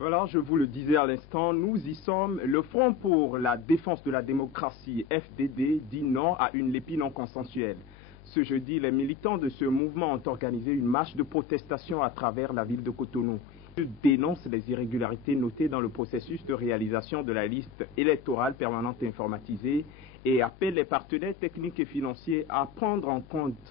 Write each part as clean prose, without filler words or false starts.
Voilà, je vous le disais à l'instant, nous y sommes. Le Front pour la défense de la démocratie, FDD, dit non à une LEPI non consensuelle. Ce jeudi, les militants de ce mouvement ont organisé une marche de protestation à travers la ville de Cotonou. Ils dénoncent les irrégularités notées dans le processus de réalisation de la liste électorale permanente informatisée et appellent les partenaires techniques et financiers à prendre en compte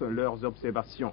leurs observations.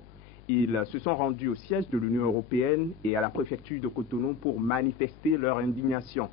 Ils se sont rendus au siège de l'Union européenne et à la préfecture de Cotonou pour manifester leur indignation.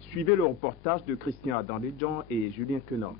Suivez le reportage de Christian Adandéjan et Julien Quenom.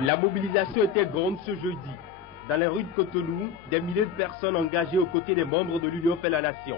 La mobilisation était grande ce jeudi. Dans les rues de Cotonou, des milliers de personnes engagées aux côtés des membres de l'Union fait la nation.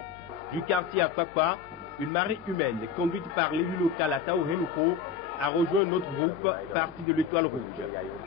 Du quartier à Kwakwa, une marée humaine conduite par l'élu local Atao Henouko a rejoint notre groupe parti de l'Étoile Rouge.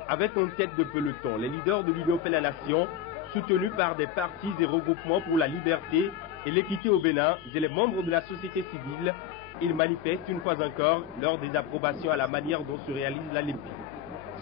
Avec en tête de peloton, les leaders de l'Union fait la nation, soutenus par des partis et regroupements pour la liberté et l'équité au Bénin et les membres de la société civile, ils manifestent une fois encore leur désapprobation à la manière dont se réalise la LEPI.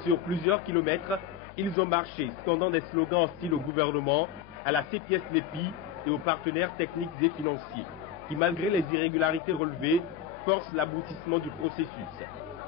Sur plusieurs kilomètres, ils ont marché, scandant des slogans hostiles au gouvernement, à la CPS LEPI et aux partenaires techniques et financiers, qui malgré les irrégularités relevées, forcent l'aboutissement du processus.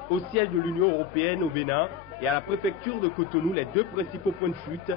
Au siège de l'Union européenne au Bénin et à la préfecture de Cotonou, les deux principaux points de chute,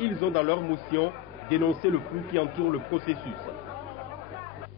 ils ont dans leur motion dénoncé le flou qui entoure le processus.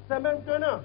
C'est maintenant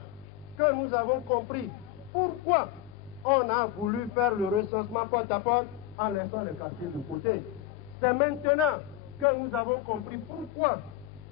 que nous avons compris pourquoi on a voulu faire le recensement porte à porte en laissant les quartiers de côté. C'est maintenant que nous avons compris pourquoi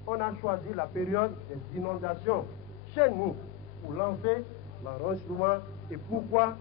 on a choisi la période des inondations chez nous pour lancer l'enregistrement et pourquoi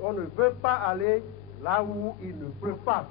on ne veut pas aller là où il ne peut pas.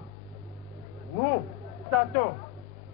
Nous constatons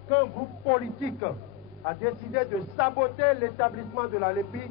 qu'un groupe politique a décidé de saboter l'établissement de la LEPI,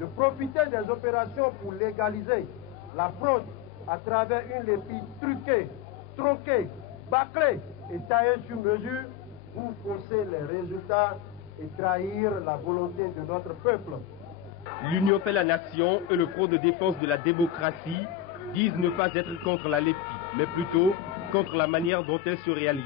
de profiter des opérations pour légaliser la fraude à travers une LEPI truquée, tronquée, bâclée et taillée sur mesure pour fausser les résultats et trahir la volonté de notre peuple. L'Union fait la nation et le Front de défense de la démocratie disent ne pas être contre la LEPI, mais plutôt contre la manière dont elle se réalise.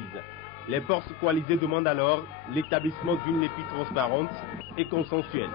Les forces coalisées demandent alors l'établissement d'une LEPI transparente et consensuelle.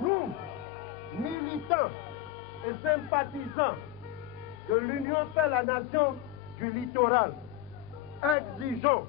Nous, militants et sympathisants de l'Union fait la nation du littoral, exigeons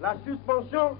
la suspension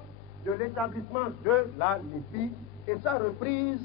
de l'établissement de la LEPI et sa reprise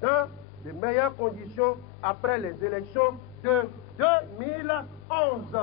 dans de meilleures conditions après les élections de 2011.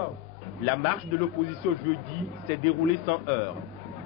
La marche de l'opposition jeudi s'est déroulée sans heurts.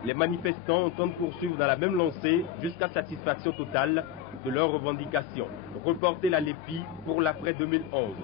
Les manifestants entendent poursuivre dans la même lancée jusqu'à satisfaction totale de leurs revendications. Reporter la LEPI pour l'après 2011.